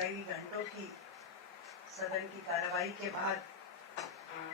कई घंटों की सदन की कार्रवाई के बाद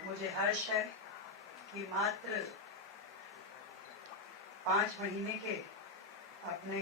मुझे हर्ष है कि मात्र 5 महीने के अपने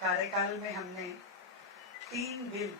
कार्यकाल में हमने 3 बिल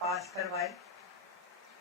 पास करवाए,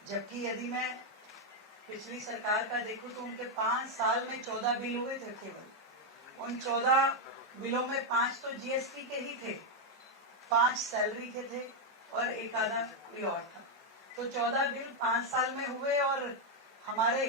जबकि यदि मैं पिछली सरकार का देखूं तो उनके 5 साल में 14 बिल हुए थे। केवल उन 14 बिलों में 5 तो जीएसटी के ही थे, 5 सैलरी के थे और एक आधा कोई और था। तो 14 बिल 5 साल में हुए और हमारे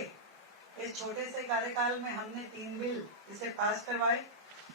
इस छोटे से कार्यकाल में हमने 3 बिल इसे पास करवाए।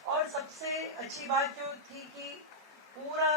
और सबसे अच्छी बात जो थी कि पूरा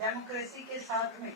डेमोक्रेसी के साथ में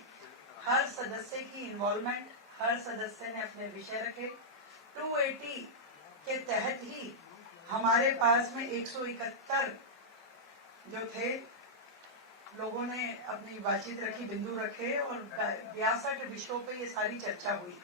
हर सदस्य की इन्वॉल्वमेंट, हर सदस्य ने अपने विषय रखे। 280 के तहत ही हमारे पास में 171 जो थे लोगों ने अपनी बातचीत रखी, बिंदु रखे और 62 विषयों पे ये सारी चर्चा हुई।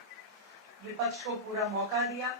विपक्ष को पूरा मौका दिया।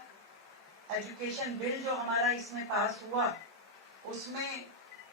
एजुकेशन बिल जो हमारा इसमें पास हुआ उसमें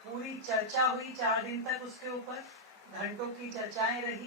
पूरी चर्चा हुई, 4 दिन तक उसके ऊपर घंटों की चर्चाएं रही।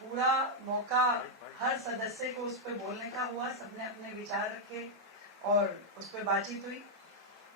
पूरा मौका हर सदस्य को उस पर बोलने का हुआ, सबने अपने विचार रखे और उस पर बातचीत हुई।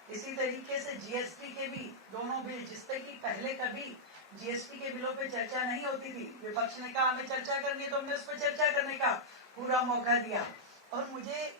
इसी तरीके से जीएसटी के भी दोनों बिल, जिसपे कि पहले कभी जीएसटी के बिलों पे चर्चा नहीं होती थी, विपक्ष ने कहा हमें चर्चा करनी है तो हमने उस पर चर्चा करने का पूरा मौका दिया। और मुझे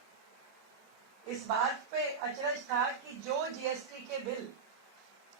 इस बात पे अचरज था कि जो जीएसटी के बिल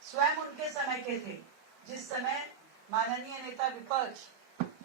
स्वयं उनके समय के थे, जिस समय माननीय नेता विपक्ष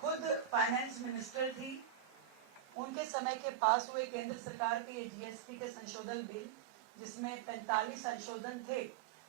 खुद फाइनेंस मिनिस्टर थी, उनके समय के पास हुए केंद्र सरकार के ये जीएसटी के संशोधन बिल, जिसमें 45 संशोधन थे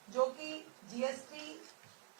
जो कि जीएसटी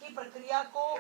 की प्रक्रिया को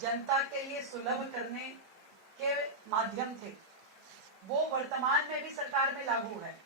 जनता के लिए सुलभ करने के माध्यम थे, वो वर्तमान में भी सरकार में लागू है।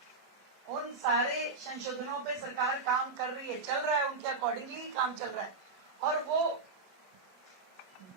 उन सारे संशोधनों पे सरकार काम कर रही है, चल रहा है, उनके अकॉर्डिंगली काम चल रहा है। और वो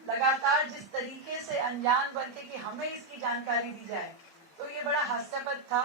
लगातार जिस तरीके से अनजान बनके कि हमें इसकी जानकारी दी जाए, तो ये बड़ा हास्यास्पद था।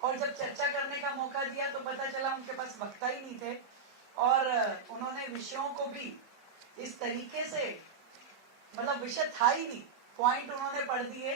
और जब चर्चा करने का मौका दिया तो पता चला उनके पास वक्ता ही नहीं थे और उन्होंने विषयों को भी इस तरीके से, मतलब विषय था ही नहीं, पॉइंट उन्होंने पढ़ दिए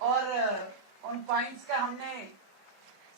और उन पॉइंट्स का हमने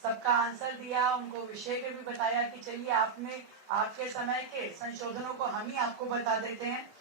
सबका आंसर दिया, उनको विषय के भी बताया कि चलिए आपने आपके समय के संशोधनों को हम ही आपको बता देते हैं।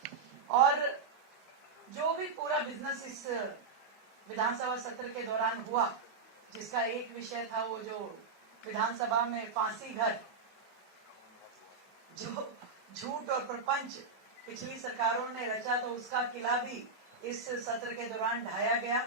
और जो भी पूरा बिजनेस इस विधानसभा सत्र के दौरान हुआ, जिसका एक विषय था वो जो विधानसभा में फांसी घर, जो झूठ और प्रपंच पिछली सरकारों ने रचा, तो उसका किला भी इस सत्र के दौरान ढाया गया।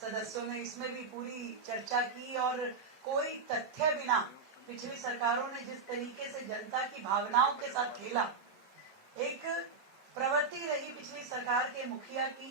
सदस्यों ने इसमें भी पूरी चर्चा की और कोई तथ्य बिना पिछली सरकारों ने जिस तरीके से जनता की भावनाओं के साथ खेला, एक प्रवृत्ति रही पिछली सरकार के मुखिया की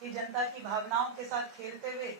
कि जनता की भावनाओं के साथ खेलते हुए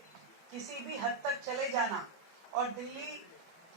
किसी भी हद तक चले जाना। और दिल्ली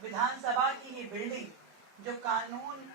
विधानसभा की ये बिल्डिंग जो कानून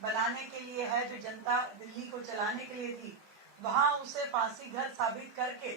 बनाने के लिए है, जो जनता दिल्ली को चलाने के लिए थी, वहां उसे फांसी घर साबित करके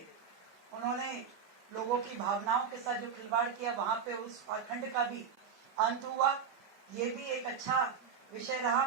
उन्होंने लोगों की भावनाओं के साथ जो खिलवाड़ किया, वहां पे उस पाखंड का भी अंत हुआ। ये भी एक अच्छा विषय रहा।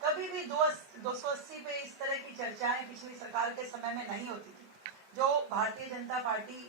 कभी भी 280 पे इस तरह की चर्चाएं पिछली सरकार के समय में नहीं होती थी। जो भारतीय जनता पार्टी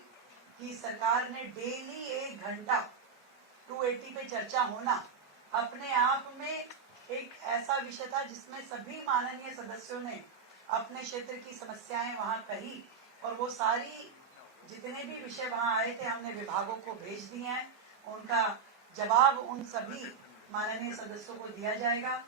की सरकार ने डेली 1 घंटा 280 पे चर्चा होना अपने आप में एक ऐसा विषय था जिसमें सभी माननीय सदस्यों ने अपने क्षेत्र की समस्याएं वहां कही और वो सारी जितने भी विषय वहां आए थे हमने विभागों को भेज दिए हैं। उनका जवाब उन सभी माननीय सदस्यों को दिया जाएगा।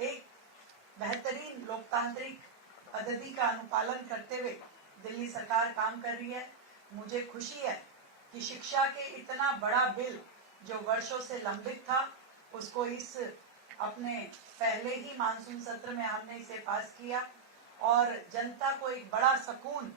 एक बेहतरीन लोकतांत्रिक पद्धति का अनुपालन करते हुए दिल्ली सरकार काम कर रही है। मुझे खुशी है कि शिक्षा के इतना बड़ा बिल जो वर्षों से लंबित था, उसको इस अपने पहले ही मानसून सत्र में हमने इसे पास किया और जनता को एक बड़ा सुकून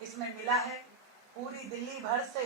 इसमें मिला है। पूरी दिल्ली भर से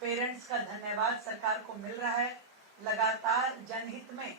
पेरेंट्स का धन्यवाद सरकार को मिल रहा है। लगातार जनहित में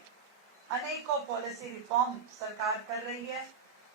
अनेकों पॉलिसी रिफॉर्म सरकार कर रही है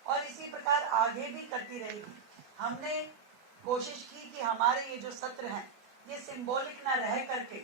और इसी प्रकार आगे भी करती रहेगी। हमने कोशिश की कि हमारे ये जो सत्र हैं ये सिंबॉलिक ना रह करके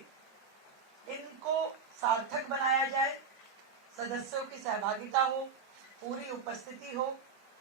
इनको सार्थक बनाया जाए, सदस्यों की सहभागिता हो, पूरी उपस्थिति हो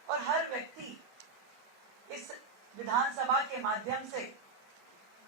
और हर व्यक्ति इस विधानसभा के माध्यम से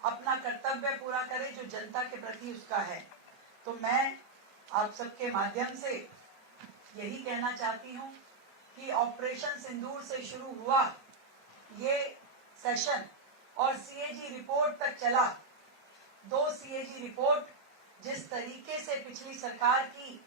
अपना कर्तव्य पूरा करे जो जनता के प्रति उसका है। तो मैं आप सबके माध्यम से यही कहना चाहती हूँ कि ऑपरेशन सिंदूर से शुरू हुआ ये सेशन और सीएजी रिपोर्ट तक चला। 2 सीएजी रिपोर्ट जिस तरीके से पिछली सरकार की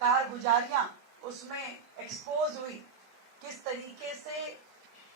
कारगुजारियां उसमें एक्सपोज हुई, किस तरीके से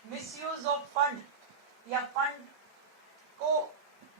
मिसयूज ऑफ फंड या फंड को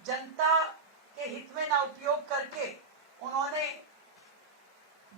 जनता के हित में ना उपयोग करके उन्होंने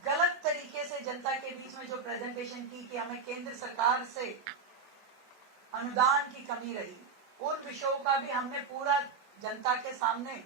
गलत तरीके से जनता के बीच में जो प्रेजेंटेशन की कि हमें केंद्र सरकार से अनुदान की कमी रही, उन विषयों का भी हमने पूरा जनता के सामने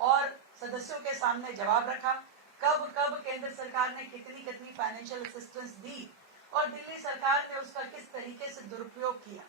और सदस्यों के सामने जवाब रखा। कब कब केंद्र सरकार ने कितनी कितनी फाइनेंशियल असिस्टेंस दी और दिल्ली सरकार ने उसका किस तरीके से दुरुपयोग किया।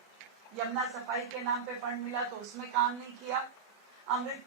यमुना सफाई के नाम पे फंड मिला तो उसमें काम नहीं किया, अमृत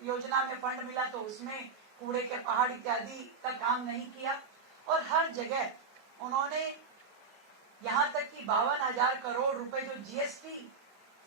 योजना में फंड मिला तो उसमें कूड़े के पहाड़ इत्यादि का काम नहीं किया। और हर जगह उन्होंने यहाँ तक कि 52,000 करोड़ रुपए जो जीएसटी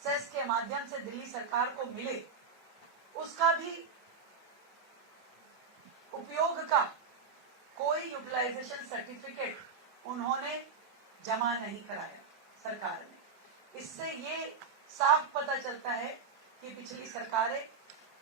सेस के माध्यम से दिल्ली सरकार को मिले उसका भी उपयोग का कोई यूटिलाइजेशन सर्टिफिकेट उन्होंने जमा नहीं कराया सरकार ने। इससे ये साफ पता चलता है कि पिछली सरकारें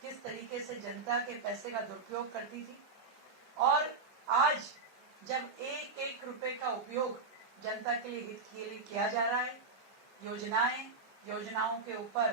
किस तरीके से जनता के पैसे का दुरुपयोग करती थी। और आज जब एक एक रुपए का उपयोग जनता के लिए हित के लिए किया जा रहा है, योजनाओं के ऊपर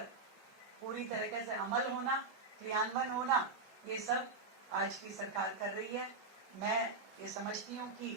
पूरी तरीके से अमल होना, क्रियान्वयन होना, ये सब आज की सरकार कर रही है। मैं ये समझती हूँ कि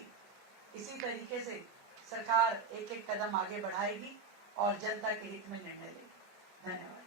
इसी तरीके से सरकार एक एक कदम आगे बढ़ाएगी और जनता के हित में निर्णय लेगी। धन्यवाद।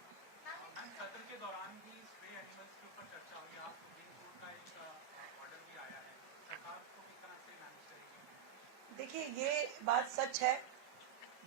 सत्र के दौरान भी स्प्रे एनिमल्स के ऊपर चर्चा हुई, आप सुप्रीम कोर्ट का एक ऑर्डर भी आया है, सरकार को किस तरह से मैनेज करेगी? देखिए, ये बात सच है,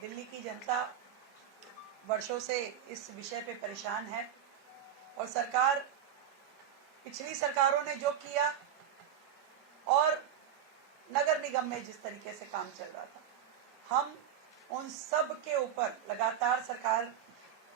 दिल्ली की जनता वर्षों से इस विषय पे परेशान है और सरकार, पिछली सरकारों ने जो किया और नगर निगम में जिस तरीके से काम चल रहा था, हम उन सब के ऊपर लगातार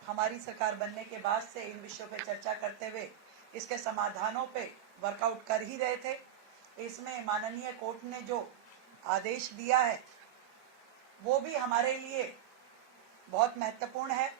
हमारी सरकार बनने के बाद से इन विषयों पे चर्चा करते हुए इसके समाधानों पे वर्कआउट कर ही रहे थे। इसमें माननीय कोर्ट ने जो आदेश दिया है वो भी हमारे लिए बहुत महत्वपूर्ण है।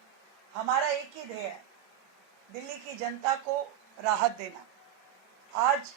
हमारा एक ही ध्येय है, दिल्ली की जनता को राहत देना। आज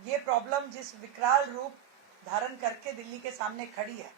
ये प्रॉब्लम जिस विकराल रूप धारण करके दिल्ली के सामने खड़ी है,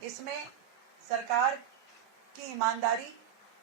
इसमें सरकार की ईमानदारी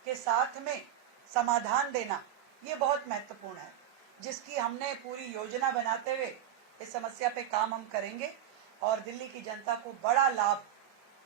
के साथ में समाधान देना ये बहुत महत्वपूर्ण है, जिसकी हमने पूरी योजना बनाते हुए इस समस्या पे काम हम करेंगे और दिल्ली की जनता को बड़ा लाभ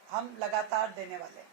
हम लगातार देने वाले हैं।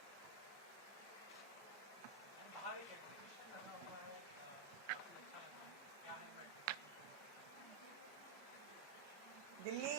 दिल्ली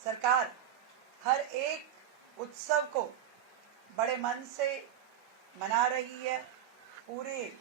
सरकार हर एक उत्सव को बड़े मन से मना रही है, पूरे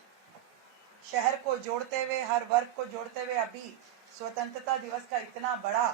शहर को जोड़ते हुए, हर वर्ग को जोड़ते हुए। अभी स्वतंत्रता दिवस का इतना बड़ा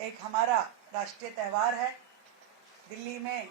एक हमारा राष्ट्रीय त्योहार है। दिल्ली में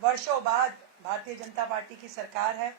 वर्षों बाद भारतीय जनता पार्टी की सरकार है।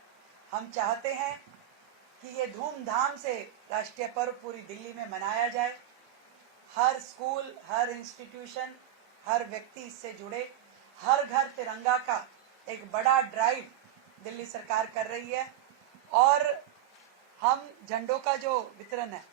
हम चाहते हैं कि ये धूमधाम से राष्ट्रीय पर्व पूरी दिल्ली में मनाया जाए। हर स्कूल, हर इंस्टीट्यूशन, हर व्यक्ति इससे जुड़े। हर घर तिरंगा का एक बड़ा ड्राइव दिल्ली सरकार कर रही है और हम झंडों का जो वितरण है,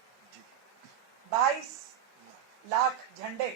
22 लाख झंडे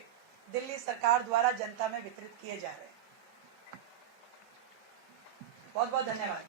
दिल्ली सरकार द्वारा जनता में वितरित किए जा रहे हैं। बहुत बहुत धन्यवाद।